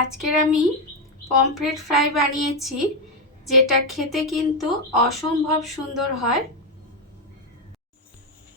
আজকের আমি pomfret fry বানিয়েছি, যেটা খেতে কিন্তু অসম্ভব সুন্দর হয়।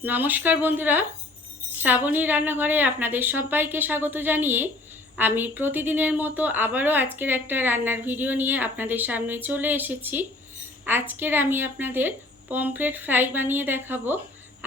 নমস্কার বন্ধুরা, শ্রাবণী রান্নাঘরে আপনাদের সবাইকে স্বাগত জানিয়ে আমি প্রতিদিনের মতো আবারও আজকের একটা রান্নার ভিডিও নিয়ে আপনাদের সামনে চলে এসেছি। আজকের আমি আপনাদের পমফ্রেট ফ্রাই বানিয়ে দেখাবো।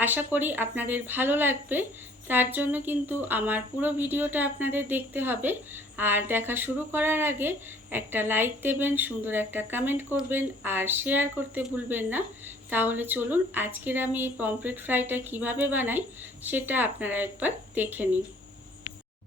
আশা করি আপনাদের ভালো লাগবে। তার জন্য কিন্তু আমার পুরো ভিডিওটা আপনাদের দেখতে হবে। আর দেখা শুরু করার আগে একটা লাইক দেবেন, সুন্দর একটা কমেন্ট করবেন আর শেয়ার করতে ভুলবেন না। তাহলে চলুন আজকের আমি এই পমফ্রেট ফ্রাইটা কিভাবে বানাই সেটা আপনারা একবার দেখে নিন।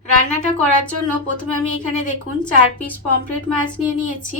রান্নাটা করার জন্য প্রথমে আমি এখানে দেখুন 4 পিস পমফ্রেট মাছ নিয়ে নিয়েছি।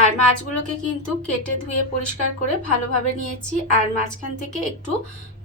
আর মাছগুলোকে কিন্তু কেটে ধুয়ে পরিষ্কার করে ভালোভাবে নিয়েছি, আর মাঝখান থেকে একটু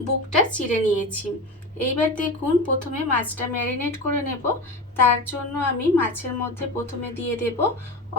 বুকটা চিড়ে নিয়েছি। এইবার দেখুন প্রথমে মাছটা ম্যারিনেট করে নেব। তার জন্য আমি মাছের মধ্যে প্রথমে দিয়ে দেব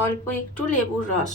অল্প একটু লেবুর রস।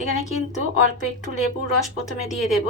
এখানে কিন্তু অল্প একটু লেবুর রস প্রথমে দিয়ে দেব।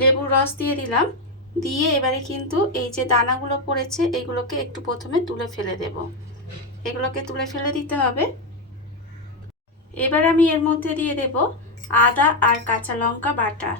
লেবুর রস দিয়ে দিলাম। দিয়ে এবারে কিন্তু এই যে দানাগুলো পড়েছে এইগুলোকে একটু প্রথমে তুলে ফেলে দেব। এগুলোকে তুলে ফেলে দিতে হবে। এবার আমি এর মধ্যে দিয়ে দেব আদা আর কাঁচা লঙ্কা বাটা।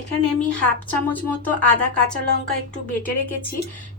এখানে আমি হাফ চামচ মতো আদা কাঁচা লঙ্কা একটু বেটে রেখেছি,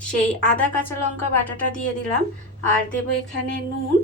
সেই আদা কাঁচা লঙ্কা বাটাটা দিয়ে দিলাম। আর দেব এখানে নুন।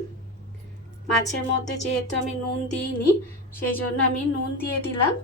মাছের মধ্যে যেহেতু আমি নুন দিইনি সেই জন্য আমি নুন দিয়ে দিলাম।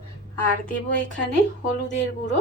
আর দেব এখানে হলুদের গুঁড়ো।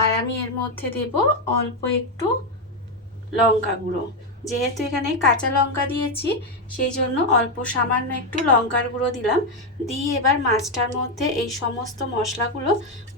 আর আমি এর মধ্যে দেব অল্প একটু লঙ্কা গুঁড়ো। যেহেতু এখানে কাঁচা লঙ্কা দিয়েছি সেই জন্য অল্প সামান্য একটু লঙ্কার গুঁড়ো দিলাম। দিয়ে এবার মাছটার মধ্যে এই সমস্ত মশলাগুলো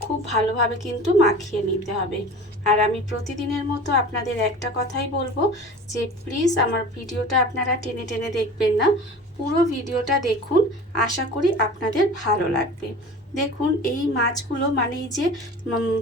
খুব ভালোভাবে কিন্তু মাখিয়ে নিতে হবে। আর আমি প্রতিদিনের মতো আপনাদের একটা কথাই বলবো যে প্লিজ আমার ভিডিওটা আপনারা টেনে টেনে দেখবেন না, পুরো ভিডিওটা দেখুন। আশা করি আপনাদের ভালো লাগবে। দেখুন এই মাছগুলো মানে এই যে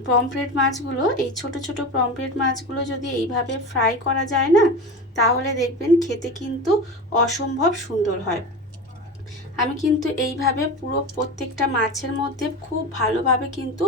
পমফ্রেট মাছগুলো, এই ছোট ছোট পমফ্রেট মাছগুলো যদি এইভাবে ফ্রাই করা যায় না, তাহলে দেখবেন খেতে কিন্তু অসম্ভব সুন্দর হয়। আমি কিন্তু এইভাবে পুরো প্রত্যেকটা মাছের মধ্যে খুব ভালোভাবে কিন্তু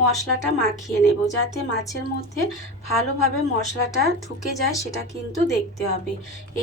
মশলাটা মাখিয়ে নেব, যাতে মাছের মধ্যে ভালোভাবে মশলাটা ঢুকে যায় সেটা কিন্তু দেখতে হবে।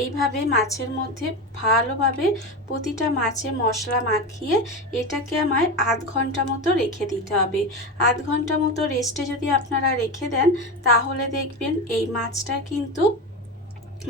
এইভাবে মাছের মধ্যে ভালোভাবে প্রতিটা মাছে মশলা মাখিয়ে এটাকে আমায় আধ ঘন্টা মতো রেখে দিতে হবে। আধ ঘন্টা মতো রেস্টে যদি আপনারা রেখে দেন তাহলে দেখবেন এই মাছটা কিন্তু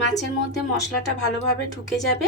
মাছের মধ্যে মশলাটা ভালোভাবে ঢুকে যাবে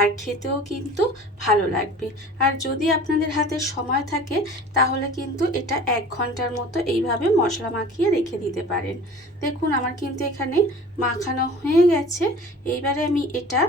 আর খেতেও কিন্তু ভালো লাগবে। আর যদি আপনাদের হাতে সময় থাকে তাহলে কিন্তু এটা 1 ঘন্টার মতো এইভাবে মশলা মাখিয়ে রেখে দিতে পারেন। দেখুন আমার কিন্তু এখানে মাখানো হয়ে গেছে। এইবারে আমি এটা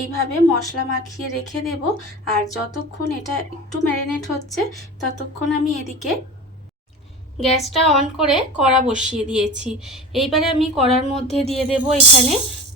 এইভাবে মশলা মাখিয়ে রেখে দেব। আর যতক্ষণ এটা একটু ম্যারিনেট হচ্ছে ততক্ষণ আমি এদিকে গ্যাসটা অন করে কড়া বসিয়ে দিয়েছি। এইবারে আমি কড়ার মধ্যে দিয়ে দেব এখানে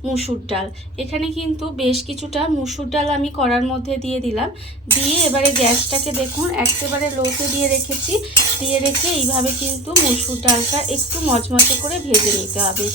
মুসুর ডাল। এখানে কিন্তু বেশ কিছুটা মুসুর ডাল আমি কড়ার মধ্যে দিয়ে দিলাম। দিয়ে এবারে গ্যাসটাকে দেখুন একেবারে লোতে দিয়ে রেখেছি। দিয়ে রেখে এইভাবে কিন্তু মুসুর ডালটা একটু মচমচে করে ভেজে নিতে হবে।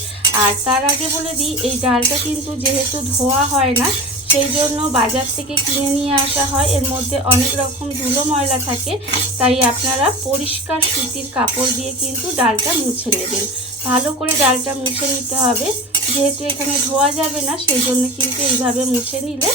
আর তার আগে বলে দিই, এই ডালটা কিন্তু যেহেতু ধোয়া হয় না সেই জন্য বাজার থেকে কিনে নিয়ে আসা হয়, এর মধ্যে অনেক রকম ধুলো ময়লা থাকে। তাই আপনারা পরিষ্কার সুতির কাপড় দিয়ে কিন্তু ডালটা মুছে নেবেন। ভালো করে ডালটা মুছে নিতে হবে, যেহেতু এখানে ধোয়া যাবে না সেই জন্য কিন্তু এইভাবে মুছে নিলে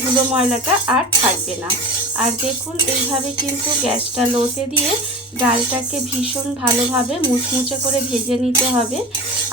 ধুলো ময়লাটা আর থাকবে না। আর দেখুন এইভাবে কিন্তু গ্যাসটা লোতে দিয়ে ডালটাকে ভীষণ ভালোভাবে মুচমুচে করে ভেজে নিতে হবে।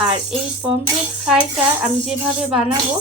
আর এই পমফ্রেট ফ্রাইটা আমি যেভাবে বানাবো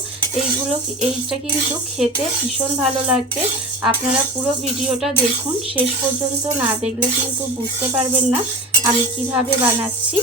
এইটা কিন্তু খেতে ভীষণ ভালো লাগবে। আপনারা পুরো ভিডিওটা দেখুন, শেষ পর্যন্ত না দেখলে কিন্তু বুঝতে পারবেন না আমি কিভাবে বানাচ্ছি।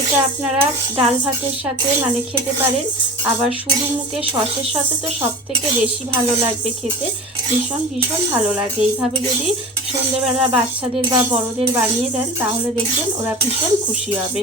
এটা আপনারা ডাল ভাতের সাথে মানে খেতে পারেন, আবার শুধু মুখে সসের সাথে তো সব থেকে বেশি ভালো লাগবে খেতে, ভীষণ ভীষণ ভালো লাগে। এইভাবে যদি সন্ধেবেলা বাচ্চাদের বা বড়দের বানিয়ে দেন তাহলে দেখবেন ওরা ভীষণ খুশি হবে।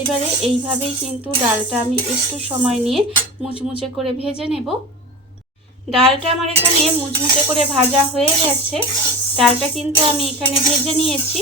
এবারে এইভাবেই কিন্তু ডালটা আমি একটু সময় নিয়ে মুচমুচে করে ভেজে নেব। ডালটা আমার এখানে মুচমুচে করে ভাজা হয়ে গেছে। ডালটা কিন্তু আমি এখানে ভেজে নিয়েছি।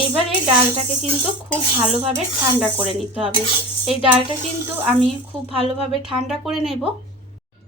এইবারে ডালটাকে কিন্তু খুব ভালোভাবে ঠান্ডা করে নিতে হবে। এই ডালটা কিন্তু আমি খুব ভালোভাবে ঠান্ডা করে নেব।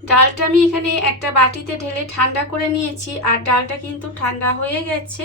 ডালটা আমি এখানে একটা বাটিতে ঢেলে ঠান্ডা করে নিয়েছি, আর ডালটা কিন্তু ঠান্ডা হয়ে গেছে।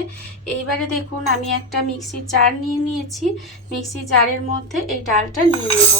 এইবারে দেখুন আমি একটা মিক্সির জার নিয়ে নিয়েছি, মিক্সির জারের মধ্যে এই ডালটা নিয়ে নেব।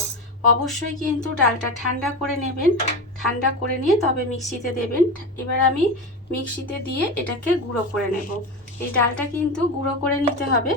অবশ্যই কিন্তু ডালটা ঠান্ডা করে নেবেন, ঠান্ডা করে নিয়ে তবে মিক্সিতে দেবেন। এবার আমি মিক্সিতে দিয়ে এটাকে গুঁড়ো করে নেব। এই ডালটা কিন্তু গুঁড়ো করে নিতে হবে।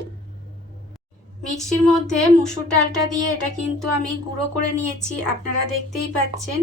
মিক্সির মধ্যে মুসুর ডালটা দিয়ে এটা কিন্তু আমি গুঁড়ো করে নিয়েছি, আপনারা দেখতেই পাচ্ছেন।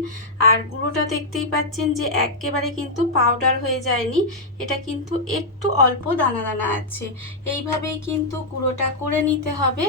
আর গুঁড়োটা দেখতেই পাচ্ছেন যে একেবারে কিন্তু পাউডার হয়ে যায়নি, এটা কিন্তু একটু অল্প দানা দানা আছে। এইভাবেই কিন্তু গুঁড়োটা করে নিতে হবে,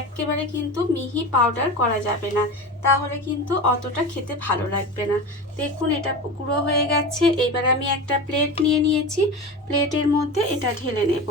একেবারে কিন্তু মিহি পাউডার করা যাবে না, তাহলে কিন্তু অতটা খেতে ভালো লাগবে না। দেখুন এটা গুঁড়ো হয়ে গেছে। এইবার আমি একটা প্লেট নিয়ে নিয়েছি, প্লেটের মধ্যে এটা ঢেলে নেব।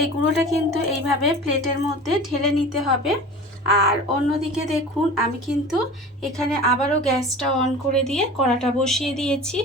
এই গুঁড়োটা কিন্তু এইভাবে প্লেটের মধ্যে ঢেলে নিতে হবে। আর অন্যদিকে দেখুন আমি কিন্তু এখানে আবারও গ্যাসটা অন করে দিয়ে কড়াটা বসিয়ে দিয়েছি।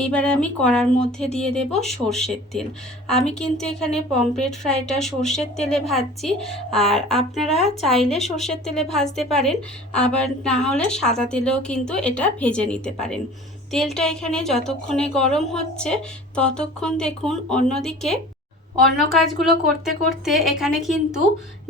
এইবার আমি কড়ার মধ্যে দিয়ে দেব সর্ষের তেল। আমি কিন্তু এখানে পমফ্রেট ফ্রাইটা সর্ষের তেলে ভাজছি, আর আপনারা চাইলে সর্ষের তেলে ভাজতে পারেন, আবার না হলে সাদা তেলেও কিন্তু এটা ভেজে নিতে পারেন। তেলটা এখানে যতক্ষণে গরম হচ্ছে ততক্ষণ দেখুন অন্যদিকে অন্য কাজগুলো করতে করতে এখানে কিন্তু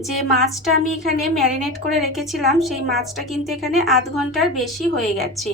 যে মাছটা আমি এখানে ম্যারিনেট করে রেখেছিলাম সেই মাছটা কিন্তু এখানে আধ ঘন্টার বেশি হয়ে গেছে।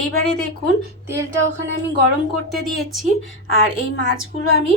এইবারে দেখুন তেলটা ওখানে আমি গরম করতে দিয়েছি, আর এই মাছগুলো আমি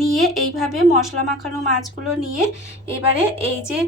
নিয়ে এইভাবে মশলা মাখানো মাছগুলো নিয়ে এবারে এই যে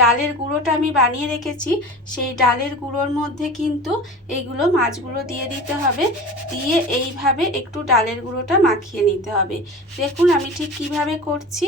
ডালের গুঁড়োটা আমি বানিয়ে রেখেছি সেই ডালের গুঁড়োর মধ্যে কিন্তু এইগুলো মাছগুলো দিয়ে দিতে হবে, দিয়ে এইভাবে একটু ডালের গুঁড়োটা মাখিয়ে নিতে হবে। দেখুন আমি ঠিক কিভাবে করছি,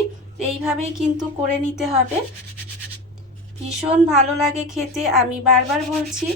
এইভাবেই কিন্তু করে নিতে হবে। ভীষণ ভালো লাগে খেতে, আমি বারবার বলছি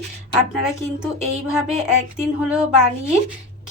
আপনারা কিন্তু এইভাবে একদিন হলেও বানিয়ে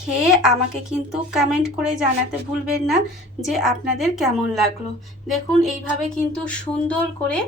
খেয়ে আমাকে কিন্তু কমেন্ট করে জানাতে ভুলবেন না যে আপনাদের কেমন লাগলো। দেখুন এইভাবে কিন্তু সুন্দর করে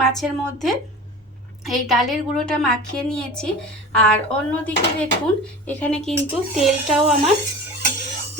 মাছের মধ্যে এই ডালের গুঁড়োটা মাখিয়ে নিয়েছি। আর অন্যদিকে দেখুন এখানে কিন্তু তেলটাও আমার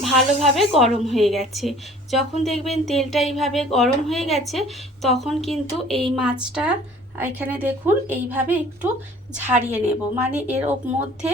ভালোভাবে গরম হয়ে গেছে। যখন দেখবেন তেলটা এইভাবে গরম হয়ে গেছে তখন কিন্তু এই মাছটা এখানে দেখুন এইভাবে একটু ঝাড়িয়ে নেব, মানে এর মধ্যে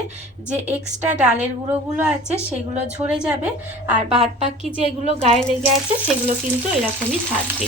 যে এক্সট্রা ডালের গুঁড়োগুলো আছে সেগুলো ঝরে যাবে, আর বাদ বাকি যেগুলো গায়ে লেগে আছে সেগুলো কিন্তু এরকমই থাকবে।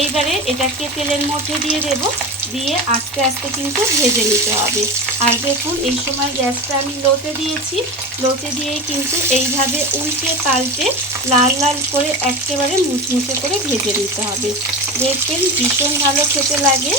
এইবারে এটাকে তেলের মধ্যে দিয়ে দেব, দিয়ে আস্তে আস্তে কিন্তু ভেজে নিতে হবে। আর দেখুন এই সময় গ্যাসটা আমি লোতে দিয়েছি, লোতে দিয়েই কিন্তু এইভাবে উল্টে পাল্টে লাল লাল করে একেবারে মুচমুচে করে ভেজে নিতে হবে। দেখবেন ভীষণ ভালো খেতে লাগে।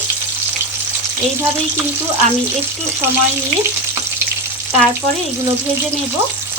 এইভাবেই কিন্তু আমি একটু সময় নিয়ে তারপরে এগুলো ভেজে নেব।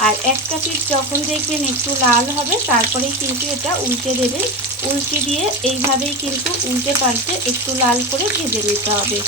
আর একটা পিঠ যখন দেখবেন একটু লাল হবে তারপরেই কিন্তু এটা উল্টে দেবেন, উল্টে দিয়ে এইভাবেই কিন্তু উল্টে পাল্টে একটু লাল করে ভেজে নিতে হবে।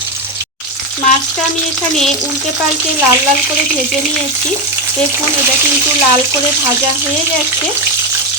মাছটা আমি এখানে উল্টে পাল্টে লাল লাল করে ভেজে নিয়েছি। দেখুন এটা কিন্তু লাল করে ভাজা হয়ে গেছে,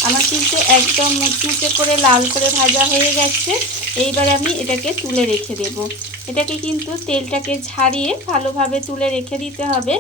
আমার কিন্তু একদম মুচমুচে করে লাল করে ভাজা হয়ে গেছে। এইবার আমি এটাকে তুলে রেখে দেব। এটাকে কিন্তু তেলটাকে ঝাড়িয়ে ভালোভাবে তুলে রেখে দিতে হবে।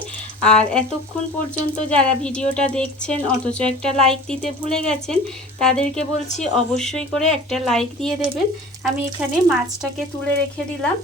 আর এতক্ষণ পর্যন্ত যারা ভিডিওটা দেখছেন অথচ একটা লাইক দিতে ভুলে গেছেন তাদেরকে বলছি অবশ্যই করে একটা লাইক দিয়ে দেবেন। আমি এখানে মাছটাকে তুলে রেখে দিলাম,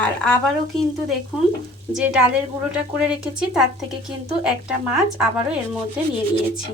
আর আবারও কিন্তু দেখুন যে ডালের গুঁড়োটা করে রেখেছি তার থেকে কিন্তু একটা মাছ আবারও এর মধ্যে নিয়ে নিয়েছি,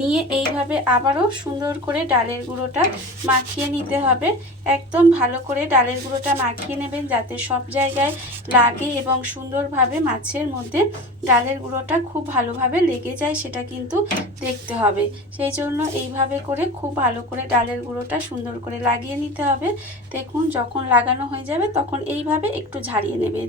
নিয়ে এইভাবে আবারও সুন্দর করে ডালের গুঁড়োটা মাখিয়ে নিতে হবে। একদম ভালো করে ডালের গুঁড়োটা মাখিয়ে নেবেন যাতে সব জায়গায় লাগে এবং সুন্দরভাবে মাছের মধ্যে ডালের গুঁড়োটা খুব ভালোভাবে লেগে যায়, সেটা কিন্তু দেখতে হবে। সেই জন্য এইভাবে করে খুব ভালো করে ডালের গুঁড়োটা সুন্দর করে লাগিয়ে নিতে হবে। দেখুন যখন লাগানো হয়ে যাবে তখন এইভাবে একটু ঝাড়িয়ে নেবেন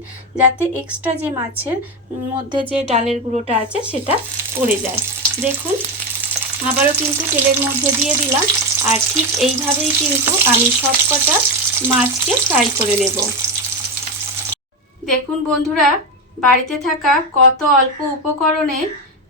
যাতে এক্সট্রা যে মাছের মধ্যে যে ডালের গুঁড়োটা আছে সেটা পড়ে যায়। দেখুন আবারও কিন্তু তেলের মধ্যে দিয়ে দিলাম, আর ঠিক এইভাবেই কিন্তু আমি সবকটা মাছকে ফ্রাই করে নেব। দেখুন বন্ধুরা, বাড়িতে থাকা কত অল্প উপকরণে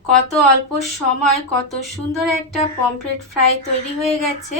কত অল্প সময় কত সুন্দর একটা পমফ্রেট ফ্রাই তৈরি হয়ে গেছে,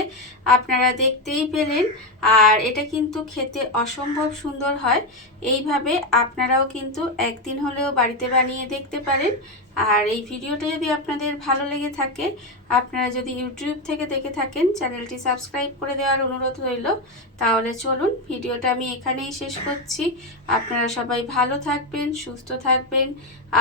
আপনারা দেখতেই পেলেন। আর এটা কিন্তু খেতে অসম্ভব সুন্দর হয়। এইভাবে আপনারাও কিন্তু একদিন হলেও বাড়িতে বানিয়ে দেখতে পারেন। আর এই ভিডিওটা যদি আপনাদের ভালো লেগে থাকে, আপনারা যদি ইউটিউব থেকে দেখে থাকেন, চ্যানেলটি সাবস্ক্রাইব করে দেওয়ার অনুরোধ রইল। তাহলে চলুন ভিডিওটা আমি এখানেই শেষ করছি। আপনারা সবাই ভালো থাকবেন, সুস্থ থাকবেন।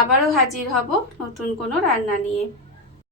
আবারও হাজির হব নতুন কোনো রান্না নিয়ে।